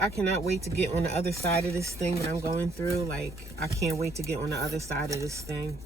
I cannot wait to get on the other side of this thing that I'm going through. Like, I can't wait to get on the other side of this thing.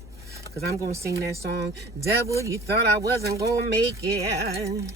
Because I'm going to sing that song, Devil, you thought I wasn't going to make it.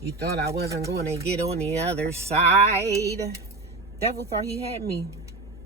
You thought I wasn't going to get on the other side. Devil thought he had me.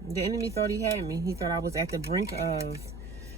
The enemy thought he had me. He thought I was at the brink of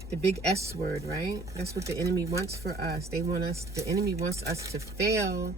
the big S word, right? That's what the enemy wants for us. The enemy wants us to fail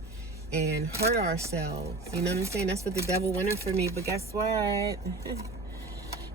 and hurt ourselves. You know what I'm saying? That's what the devil wanted for me. But guess what?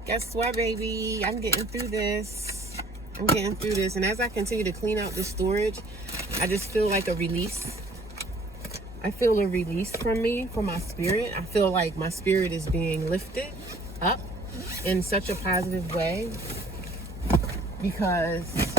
Guess what, baby? I'm getting through this. I'm getting through this. And as I continue to clean out the storage, I just feel like a release. I feel a release from my spirit. I feel like my spirit is being lifted up in such a positive way. Because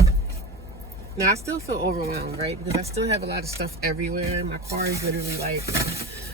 now I still feel overwhelmed, right? Because I still have a lot of stuff everywhere. My car is literally like,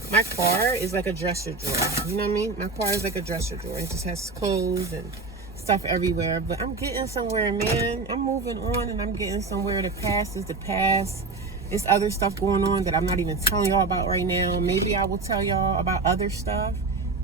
my car is like a dresser drawer. You know what I mean? My car is like a dresser drawer. It just has clothes and stuff everywhere. But I'm getting somewhere, man. I'm moving on and I'm getting somewhere. The past is the past. There's other stuff going on that I'm not even telling y'all about right now. Maybe I will tell y'all about other stuff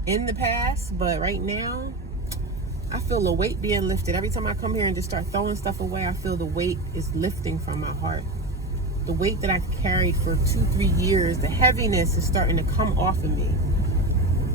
in the past. But right now, I feel the weight being lifted. Every time I come here and just start throwing stuff away, I feel the weight is lifting from my heart. The weight that I carried for 2-3 years, the heaviness is starting to come off of me.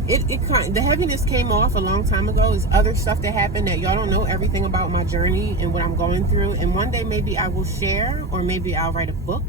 The heaviness came off a long time ago. There's other stuff that happened that y'all don't know everything about my journey and what I'm going through. And one day maybe I will share, or maybe I'll write a book.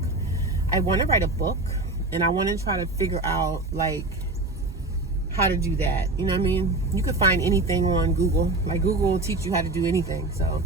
I want to write a book, and I want to try to figure out like how to do that. You know what I mean? You could find anything on Google. Like, Google will teach you how to do anything. So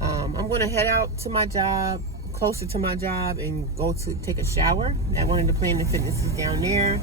I'm going to head out to my job, closer to my job, and go to take a shower at one of the Planet Fitnesses down there.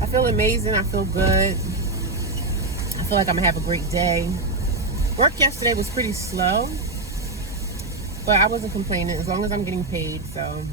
I feel amazing. I feel good. I feel like I'm going to have a great day. Work yesterday was pretty slow, but I wasn't complaining as long as I'm getting paid. So,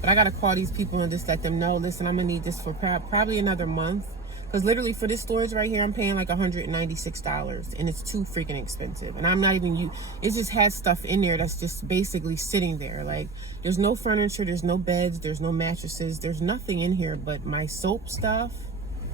but I got to call these people and just let them know, listen, I'm going to need this for probably another month. Because literally for this storage right here, I'm paying like $196, and it's too freaking expensive. And I'm not even, it just has stuff in there that's just basically sitting there. Like, there's no furniture, there's no beds, there's no mattresses, there's nothing in here but my soap stuff,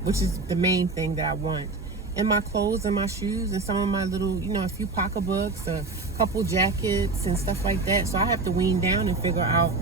which is the main thing that I want, and my clothes and my shoes and some of my little, a few pocketbooks, a couple jackets and stuff like that. So I have to wean down and figure out,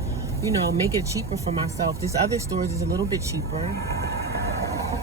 make it cheaper for myself. This other storage is a little bit cheaper.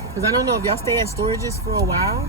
Because I don't know if y'all stay at storages for a while,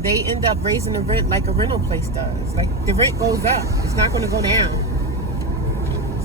they end up raising the rent like a rental place does. Like, the rent goes up. It's not going to go down.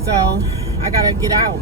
So I got to get out,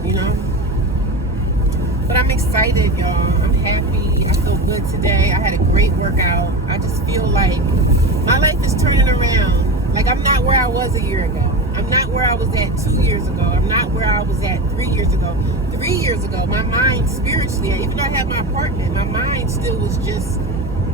But I'm excited, y'all. I'm happy. I feel good today. I had a great workout. I just feel like my life is turning around. Like, I'm not where I was a year ago. I'm not where I was at 2 years ago. I'm not where I was at 3 years ago. 3 years ago, my mind spiritually, even though I had my apartment, my mind still was just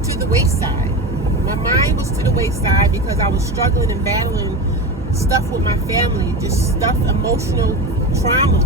to the wayside. My mind was to the wayside because I was struggling and battling stuff with my family, just stuff, emotional trauma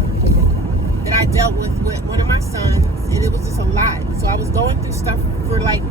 that I dealt with one of my sons, and it was just a lot. So I was going through stuff for like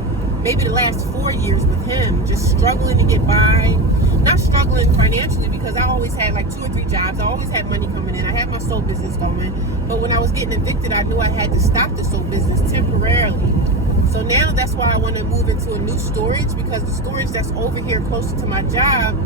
maybe the last 4 years with him, just struggling to get by. Not struggling financially, because I always had like 2 or 3 jobs. I always had money coming in. I had my soap business going. But when I was getting evicted, I knew I had to stop the soap business temporarily. So now that's why I want to move into a new storage, because the storage that's over here closer to my job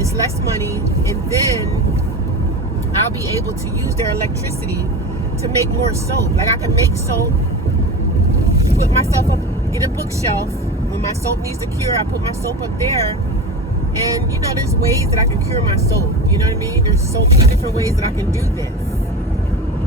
is less money. And then I'll be able to use their electricity to make more soap. Like, I can make soap, put myself up, get a bookshelf. When my soap needs to cure, I put my soap up there. And, there's ways that I can cure my soap. You know what I mean? There's so many different ways that I can do this.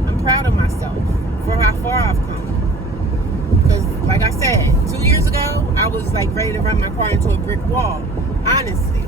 I'm proud of myself for how far I've come. Because, like I said, 2 years ago, I was, like, ready to run my car into a brick wall. Honestly.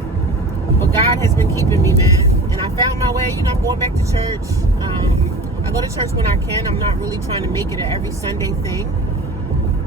But God has been keeping me, man. And I found my way. I'm going back to church. I go to church when I can. I'm not really trying to make it an every Sunday thing.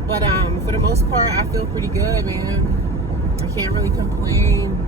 But for the most part, I feel pretty good, man. I can't really complain.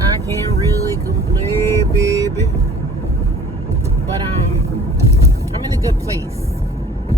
I can't really complain, baby. But I'm in a good place.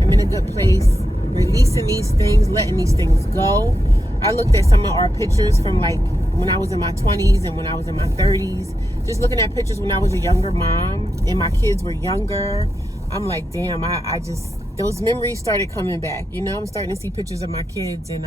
I'm in a good place. Releasing these things, letting these things go. I looked at some of our pictures from like when I was in my 20s and when I was in my 30s. Just looking at pictures when I was a younger mom and my kids were younger. I'm like, damn, I just those memories started coming back. You know, I'm starting to see pictures of my kids, and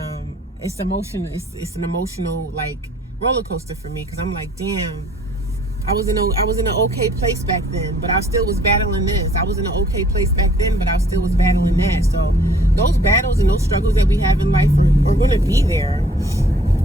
it's emotional. It's an emotional like roller coaster for me, because I'm like, damn, I was in an okay place back then, but I still was battling this. I was in an okay place back then, but I still was battling that. So those battles and those struggles that we have in life are going to be there.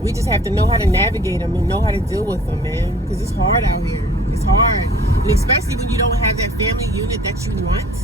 We just have to know how to navigate them and know how to deal with them, man, because it's hard out here. It's hard, and especially when you don't have that family unit that you want.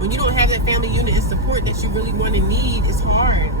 When you don't have that family unit and support that you really want and need, it's hard,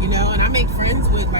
you know. And I've made friends with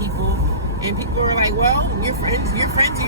people, and people are like, well, your friends are your family,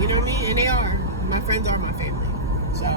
you know what I mean? And they are. My friends are my family. So,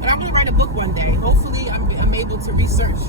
but I'm gonna write a book one day. Hopefully I'm able to research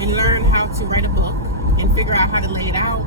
and learn how to write a book and figure out how to lay it out,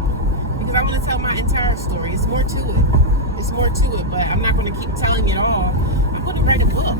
because I want to tell my entire story. It's more to it, but I'm not going to keep telling it all. I'm going to write a book.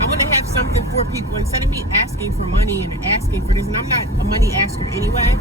I want to have something for people, instead of me asking for money and asking for this, and I'm not a money asker anyway,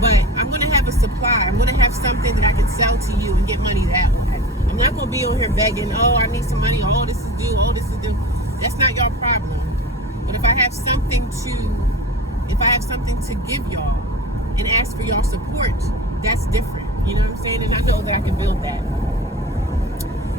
but I'm going to have a supply. I'm going to have something that I can sell to you and get money that way. I'm not going to be on here begging, oh, I need some money, oh, this is due. That's not your problem. But if I have something to give y'all and ask for y'all support, that's different. You know what I'm saying? And I know that I can build that.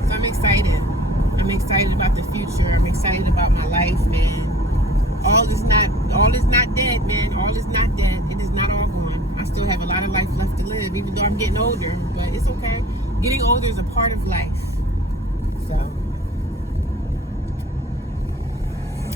So I'm excited. I'm excited about the future. I'm excited about my life, man. All is not dead, man. All is not dead. It is not all gone. I still have a lot of life left to live, even though I'm getting older, but it's okay. Getting older is a part of life. So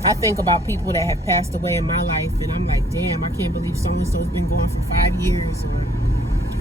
I think about people that have passed away in my life, and I'm like, damn, I can't believe so-and-so's been gone for 5 years. Or,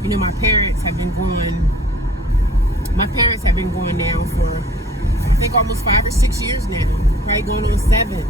you know, my parents have been going now for, I think, almost 5 or 6 years now. Probably going on 7.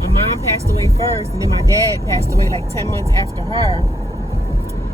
My mom passed away first, and then my dad passed away like 10 months after her.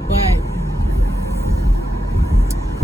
But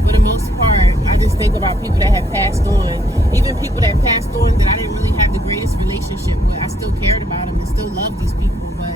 for the most part, I just think about people that have passed on. Even people that passed on that I didn't really have the greatest relationship with. I still cared about them and still loved these people, but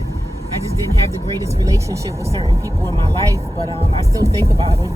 I just didn't have the greatest relationship with certain people in my life. But I still think about them.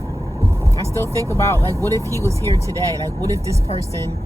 I still think about, like, what if he was here today? Like, what if this person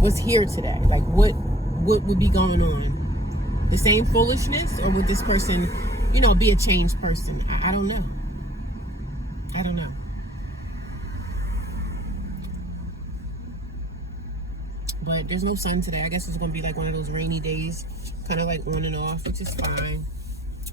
was here today? Like, what would be going on? The same foolishness, or would this person, you know, be a changed person? I don't know. I don't know. But there's no sun today. I guess it's going to be like one of those rainy days, kind of like on and off, which is fine.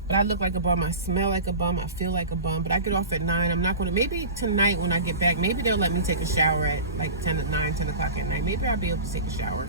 But I look like a bum. I smell like a bum. I feel like a bum. But I get off at 9. I'm not going to, maybe tonight when I get back, maybe they'll let me take a shower at like 10 o'clock at night. Maybe I'll be able to take a shower.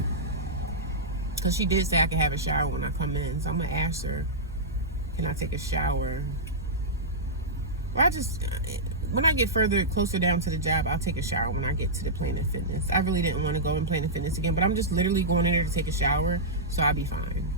Because she did say I could have a shower when I come in. So I'm going to ask her, can I take a shower? Or when I get closer down to the job, I'll take a shower when I get to the Planet Fitness. I really didn't want to go in Planet Fitness again, but I'm just literally going in there to take a shower, so I'll be fine.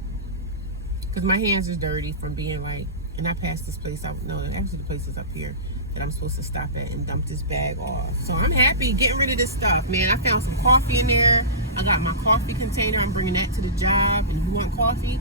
Because my hands are dirty from being like, and I passed this place out. No, actually the place is up here that I'm supposed to stop at and dump this bag off. So I'm happy getting rid of this stuff, man. I found some coffee in there. I got my coffee container. I'm bringing that to the job. And if you want coffee,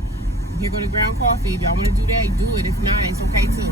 you're going to ground coffee. If y'all want to do that, do it. If not, it's okay too.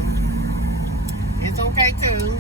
It's okay too.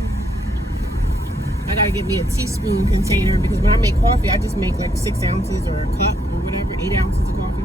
I gotta get me a teaspoon container, because when I make coffee, I just make like 6 ounces or a cup or whatever, 8 ounces of coffee.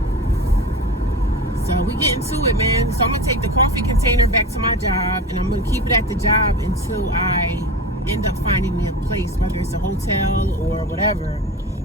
So we get into it, man. So I'm gonna take the coffee container back to my job, and I'm gonna keep it at the job until I end up finding me a place, whether it's a hotel or whatever.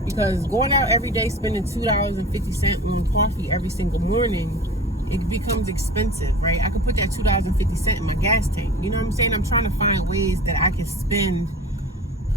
Because going out every day, spending $2.50 on coffee every single morning, it becomes expensive, right? I could put that $2.50 in my gas tank. You know what I'm saying? I'm trying to find ways that I can spend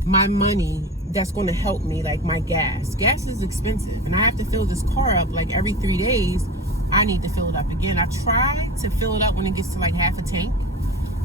my money that's going to help me, like my gas. Gas is expensive, and I have to fill this car up like every 3 days. I need to fill it up again. I try to fill it up when it gets to like half a tank.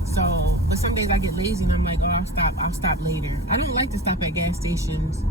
So, but some days I get lazy and I'm like, oh, I'll stop later. I don't like to stop at gas stations.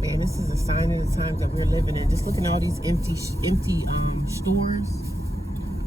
Man, this is a sign of the times that we're living in. Just looking at all these empty stores.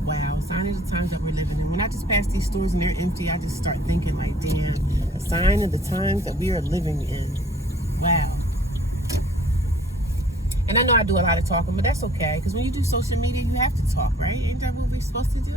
Wow, sign of the times that we're living in. When I just pass these stores and they're empty, I just start thinking like, damn, a sign of the times that we are living in. Wow. And I know I do a lot of talking, but that's okay. Because when you do social media, you have to talk, right? Ain't that what we're supposed to do?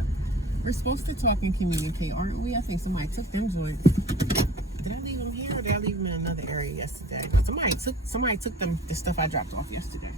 We're supposed to talk and communicate, aren't we? I think somebody took them joints. Did I leave them here, or did I leave them in another area yesterday? Somebody took them, the stuff I dropped off yesterday.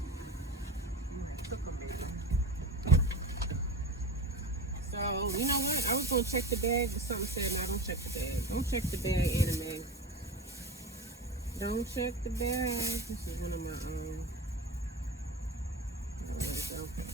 So, you know what? I was going to check the bag, but something said, no, don't check the bag. Don't check the bag, anime. Don't check the bag. This is one of my own. Oh, there we go.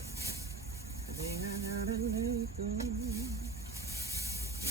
They know how to let go.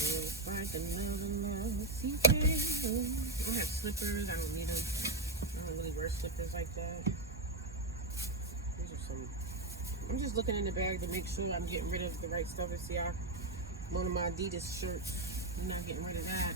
We'll fight another love. See, I don't have slippers. I don't need them. I don't really wear slippers like that. These are some. I'm just looking in the bag to make sure I'm getting rid of the right stuff. See, one of my Adidas shirts. I'm not getting rid of that.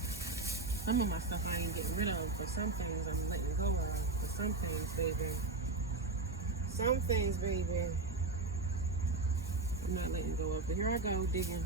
Some of my stuff I ain't getting rid of. For some things I'm letting go of. For some things, baby. Some things, baby. I'm not letting go of. But here I go, digging,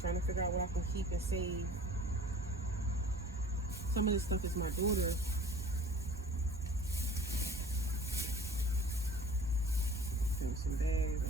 trying to figure out what I can keep and save. Some of this stuff is my daughter's. Some bags.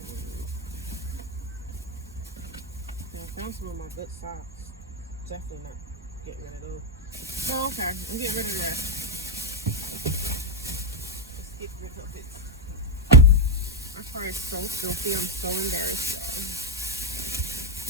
I found some of my good socks. Definitely not getting rid of those. So, okay, I'm getting rid of that. Let's get rid of it. My car is so filthy. I'm so embarrassed.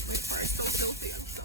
My car is so filthy. I'm so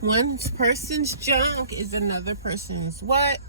One person's junk is another person's what?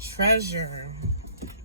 Treasure.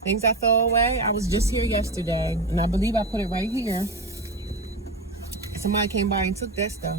Things I throw away. I was just here yesterday, and I believe I put it right here. Somebody came by and took that stuff.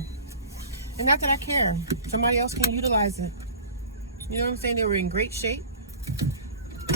And not that I care. Somebody else can utilize it. You know what I'm saying? They were in great shape.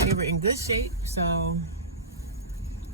They were in good shape, so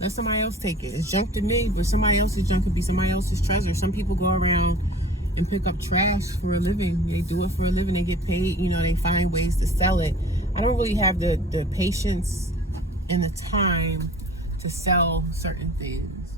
let somebody else take it. It's junk to me, but somebody else's junk could be somebody else's treasure. Some people go around and pick up trash for a living. They do it for a living. They get paid. You know, they find ways to sell it. I don't really have the patience and the time to sell certain things.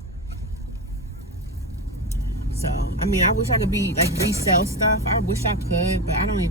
So, I mean, I wish I could be like resell stuff. I wish I could, but I don't have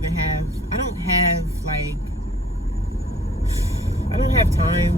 time.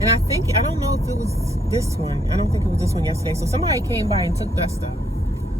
And I don't know if it was this one. I don't think it was this one yesterday. So somebody came by and took that stuff.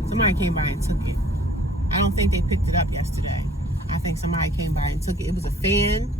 Somebody came by and took it. I don't think they picked it up yesterday. I think somebody came by and took it. It was a fan.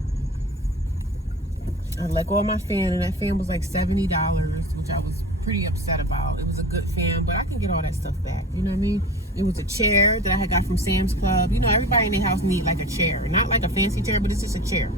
I let go of my fan, and that fan was like $70, which I was pretty upset about. It was a good fan, but I can get all that stuff back. You know what I mean? It was a chair that I had got from Sam's Club. You know, everybody in their house need like a chair. Not like a fancy chair, but it's just a chair.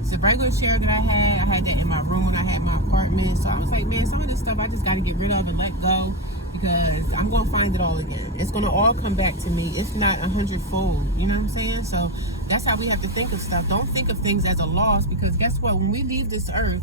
It's a regular chair that I had that in my room when I had my apartment. So I was like, man, some of this stuff I just got to get rid of and let go, because I'm going to find it all again. It's going to all come back to me, if not 100-fold. You know what I'm saying? So that's how we have to think of stuff. Don't think of things as a loss, because guess what? When we leave this earth,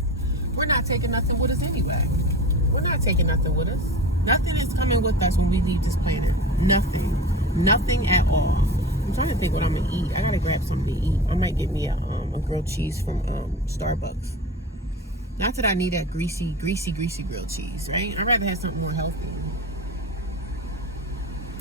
we're not taking nothing with us anyway. We're not taking nothing with us. Nothing is coming with us when we leave this planet. Nothing. Nothing at all. I'm trying to think what I'm going to eat. I got to grab something to eat. I might get me a grilled cheese from Starbucks. Not that I need that greasy grilled cheese, right? I'd rather have something more healthy.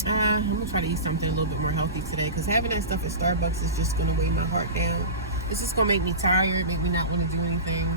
I'm going to try to eat something a little bit more healthy today, because having that stuff at Starbucks is just going to weigh my heart down. It's just going to make me tired, make me not want to do anything.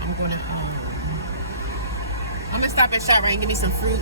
I'm going to stop at ShopRite and give me some fruit.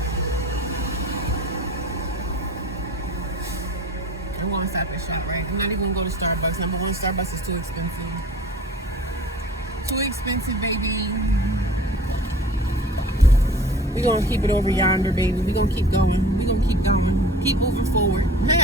I'm going to stop at ShopRite. I'm not even going to go to Starbucks. Number one, Starbucks is too expensive. Too expensive, baby. We're going to keep it over yonder, baby. We're going to keep going. We're going to keep going. Keep moving forward. We're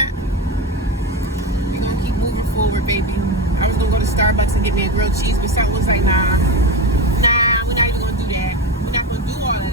going to keep moving forward, baby. I was going to go to Starbucks and get me a grilled cheese, but something was like, nah, we're not even going to do that. We're not going to do all of that.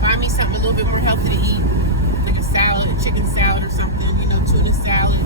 Find me something a little bit more healthy to eat. Like a salad, a chicken salad or something, you know, tuna salad.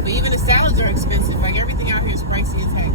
But even the salads are expensive. Like, everything out here is pricey as heck.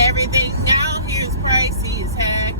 Everything out here is pricey as heck.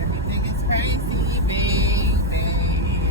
Everything is pricey, baby.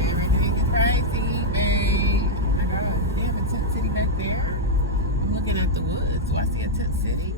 Everything is pricey, babe. I got they have a tent city back there. I'm looking at the woods. Do I see a tent city?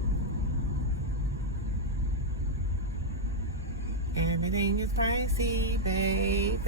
Everything is pricey, baby.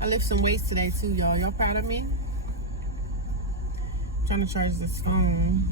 I lift some weights today too, y'all. Y'all proud of me? I'm trying to charge this phone.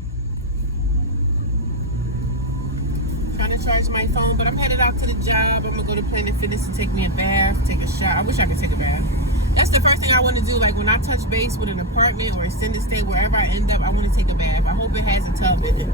to charge my phone, but I'm headed out to the job. I'm going to go to Planet Fitness to take me a bath, take a shower. I wish I could take a bath. That's the first thing I want to do. Like when I touch base with an apartment or extended stay, wherever I end up, I want to take a bath. I hope it has a tub in it,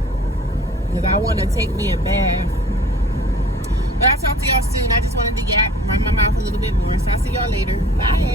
because I want to take me a bath. But I'll talk to y'all soon. I just wanted to run my mouth a little bit more. So I'll see y'all later. Bye.